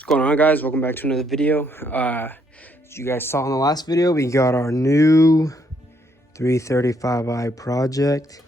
What's going on, guys? Welcome back to another video. As you guys saw in the last video, we got our new 335i project,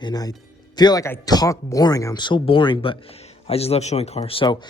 and I feel like I talk boring. I'm so boring, but I just love showing cars. So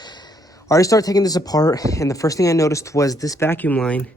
I already started taking this apart, and the first thing I noticed was this vacuum line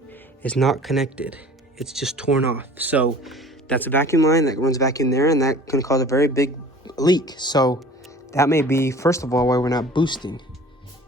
is not connected. It's just torn off. So that's a vacuum line that runs vacuum there, and that can cause a very big leak. So that may be, first of all, why we're not boosting.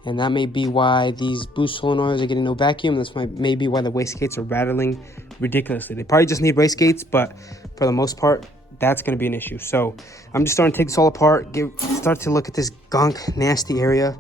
And that may be why these boost solenoids are getting no vacuum. That's maybe why the wastegates are rattling ridiculously. They probably just need wastegates, but for the most part, that's going to be an issue. So I'm just starting to take this all apart, start to look at this gunk, nasty area.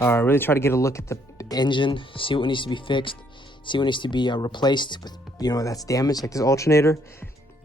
Really try to get a look at the engine, see what needs to be fixed, see what needs to be replaced with, that's damaged, like this alternator.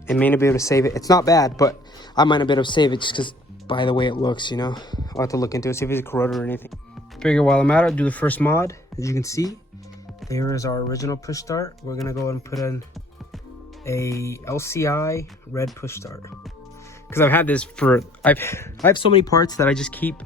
And may not be able to save it. It's not bad, but I might not be able to save it just because by the way it looks, I'll have to look into it, see if it's corroded or anything. Figure while I'm at it, do the first mod. As you can see, there is our original push start. We're gonna go ahead and put in a LCI red push start, because I've had this for I have so many parts that I just keep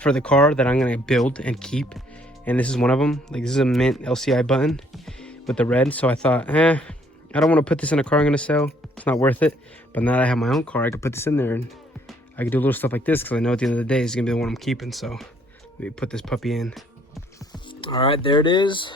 for the car that I'm gonna build and keep, and this is one of them. Like, this is a mint LCI button with the red, so I thought, I don't want to put this in a car I'm gonna sell. It's not worth it. But now that I have my own car, I could put this in there and I could do little stuff like this, because I know at the end of the day it's gonna be the one I'm keeping. So let me put this puppy in. All right, there it is.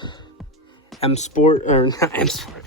M Sport, or not M Sport.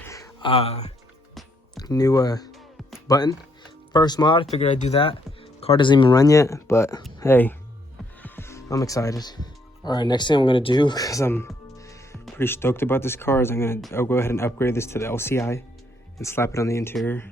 New button. First mod, figured I'd do that. Car doesn't even run yet, but hey, I'm excited. All right, next thing I'm gonna do, because I'm pretty stoked about this car, is I'll go ahead and upgrade this to the LCI and slap it on the interior,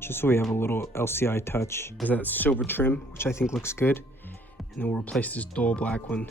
just so we have a little LCI touch. There's that silver trim, which I think looks good. And then we'll replace this dull black one.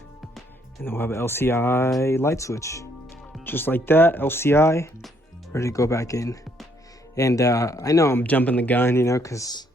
And then we'll have an LCI light switch. Just like that, LCI, ready to go back in. And I know I'm jumping the gun, because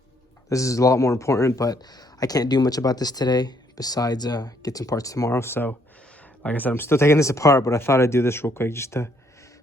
this is a lot more important, but I can't do much about this today besides get some parts tomorrow. So, like I said, I'm still taking this apart, but I thought I'd do this real quick just to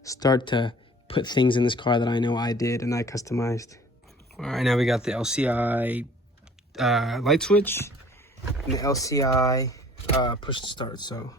start to put things in this car that I know I did and I customized. All right, now we got the LCI light switch and the LCI push to start. So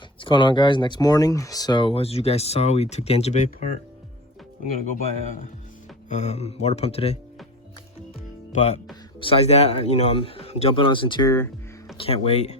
what's going on, guys? Next morning. So as you guys saw, we took the engine bay apart. I'm gonna go buy a water pump today. But besides that, I'm jumping on this interior. Can't wait.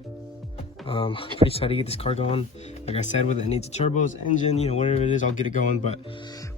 I'm pretty excited to get this car going. Like I said, with it needs a turbos, engine, whatever it is, I'll get it going. But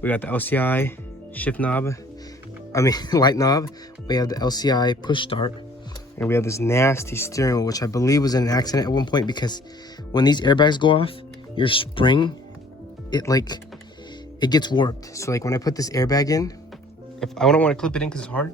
we got the LCI shift knob, light knob. We have the LCI push start, and we have this nasty steering wheel, which I believe was in an accident at one point, because when these airbags go off, your spring, it gets warped. So like when I put this airbag in, if I don't want to clip it in because it's hard,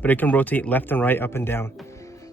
but it can rotate left and right, up and down.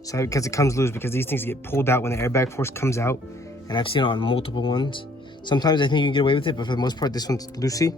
So because it comes loose, because these things get pulled out when the airbag force comes out, and I've seen it on multiple ones. Sometimes I think you can get away with it, but for the most part, this one's loosey.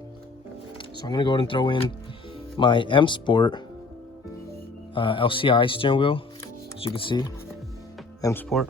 So I'm gonna go ahead and throw in my M Sport LCI steering wheel, as you can see, M Sport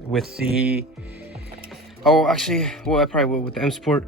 with the I probably will with the M Sport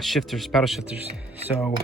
shifters, paddle shifters. So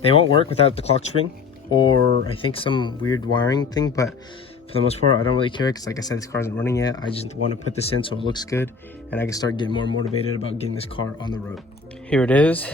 they won't work without the clock spring, or I think some weird wiring thing, but for the most part I don't really care, because like I said, this car isn't running yet. I just want to put this in so it looks good and I can start getting more motivated about getting this car on the road. Here it is,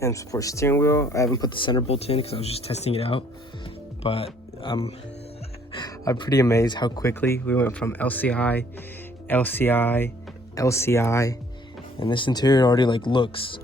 M Sport steering wheel. I haven't put the center bolt in because I was just testing it out, but I'm pretty amazed how quickly we went from LCI, LCI, LCI, and this interior already looks,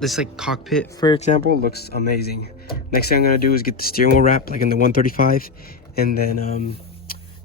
this cockpit, for example, looks amazing. Next thing I'm gonna do is get the steering wheel wrapped in the 135, and then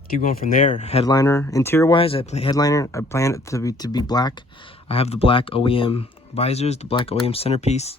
keep going from there. Headliner, interior wise, I plan it to be black. I have the black OEM visors, the black OEM centerpiece,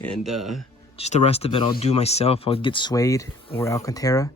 and just the rest of it I'll do myself. I'll get suede or Alcantara,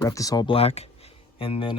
wrap this all black, and then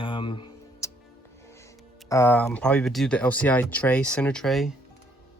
probably would do the LCI tray, center tray,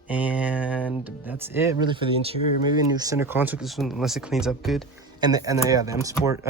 and that's it really for the interior. Maybe a new center console, this one, unless it cleans up good, and the M Sport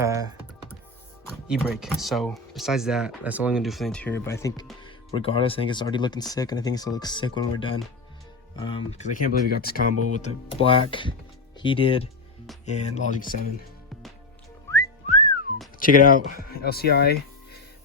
e-brake. So besides that, that's all I'm gonna do for the interior. But I think regardless, I think it's already looking sick, and I think it's gonna look sick when we're done, because I can't believe we got this combo with the black, heated, and Logic 7. Check it out, LCI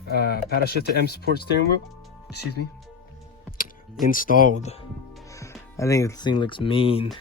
paddle shifter M Sport steering wheel, excuse me. installed. I think this thing looks mean.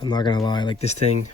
I'm not gonna lie, like this thing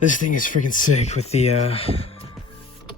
is freaking sick with the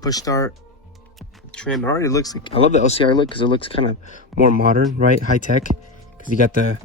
push start trim. It already looks like, I love the LCR look because it looks kind of more modern, right? High tech, because you got the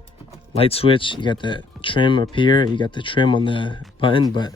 light switch, you got the trim up here, you got the trim on the button, but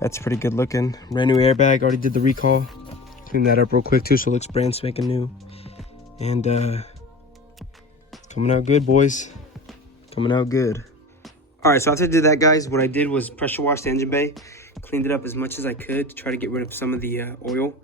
that's pretty good looking. Brand new airbag, already did the recall. Cleaned that up real quick too, so it looks brand spanking new. And coming out good, boys. Coming out good. All right, so after I did that, guys, what I did was pressure wash the engine bay. Cleaned it up as much as I could to try to get rid of some of the oil.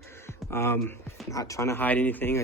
Not trying to hide anything.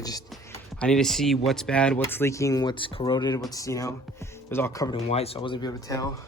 I need to see what's bad, what's leaking, what's corroded, what's, you know, it was all covered in white, so I wasn't able to tell.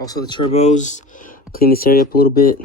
Also the turbos, clean this area up a little bit,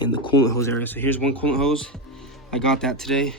and the coolant hose area. So here's one coolant hose. I got that today.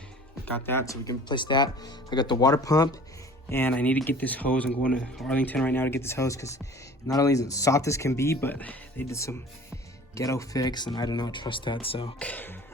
Got that, so we can replace that. I got the water pump, and I need to get this hose. I'm going to Arlington right now to get this hose because not only is it soft as can be, but they did some ghetto fix, and I do not trust that. So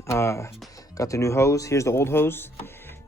got the new hose. Here's the old hose.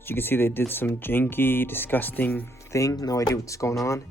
As you can see, they did some janky, disgusting thing. No idea what's going on.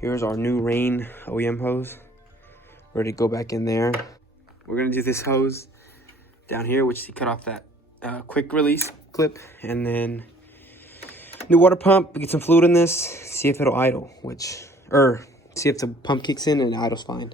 Here's our new Rain OEM hose. Ready to go back in there. We're gonna do this hose down here, which he cut off that quick release clip, and then new water pump. Get some fluid in this, see if it'll idle, see if the pump kicks in and idle's fine.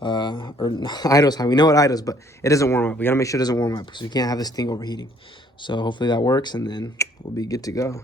Or idle's fine. We know it idles, but it doesn't warm up. We gotta make sure it doesn't warm up because we can't have this thing overheating. So hopefully that works, and then we'll be good to go.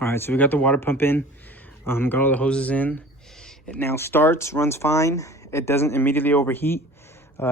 All right, so we got the water pump in, got all the hoses in. It now starts, runs fine. It doesn't immediately overheat.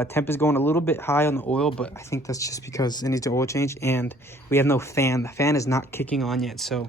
Temp is going a little bit high on the oil, but I think that's just because it needs the oil change, and we have no fan. The fan is not kicking on yet, so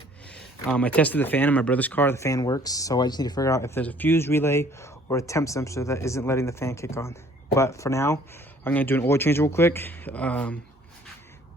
I tested the fan in my brother's car. The fan works, so I just need to figure out if there's a fuse relay or a temp sensor that isn't letting the fan kick on. But for now, I'm gonna do an oil change real quick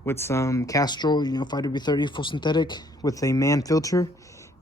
with some Castrol, 5W30 full synthetic with a man filter,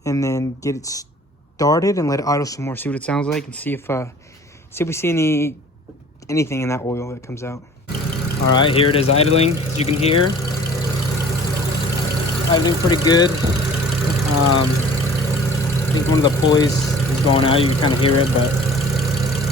and then get it started and let it idle some more, see what it sounds like, and see if we see anything in that oil that comes out. All right, here it is idling. As you can hear, idling pretty good. I think one of the pulleys is going out. You can kind of hear it, but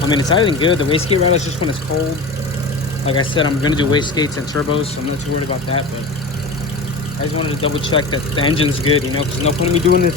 I mean, it's idling good. The wastegate rattles just when it's cold. Like I said, I'm gonna do wastegates and turbos, so I'm not too worried about that, but I just wanted to double check that the engine's good, because there's no point in me doing this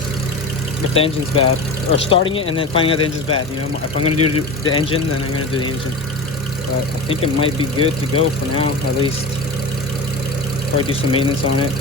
if the engine's bad, or starting it and then finding out the engine's bad. If I'm gonna do the engine, then I'm gonna do the engine. But I think it might be good to go for now, at least. Probably do some maintenance on it.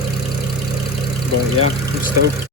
But yeah, I'm stoked.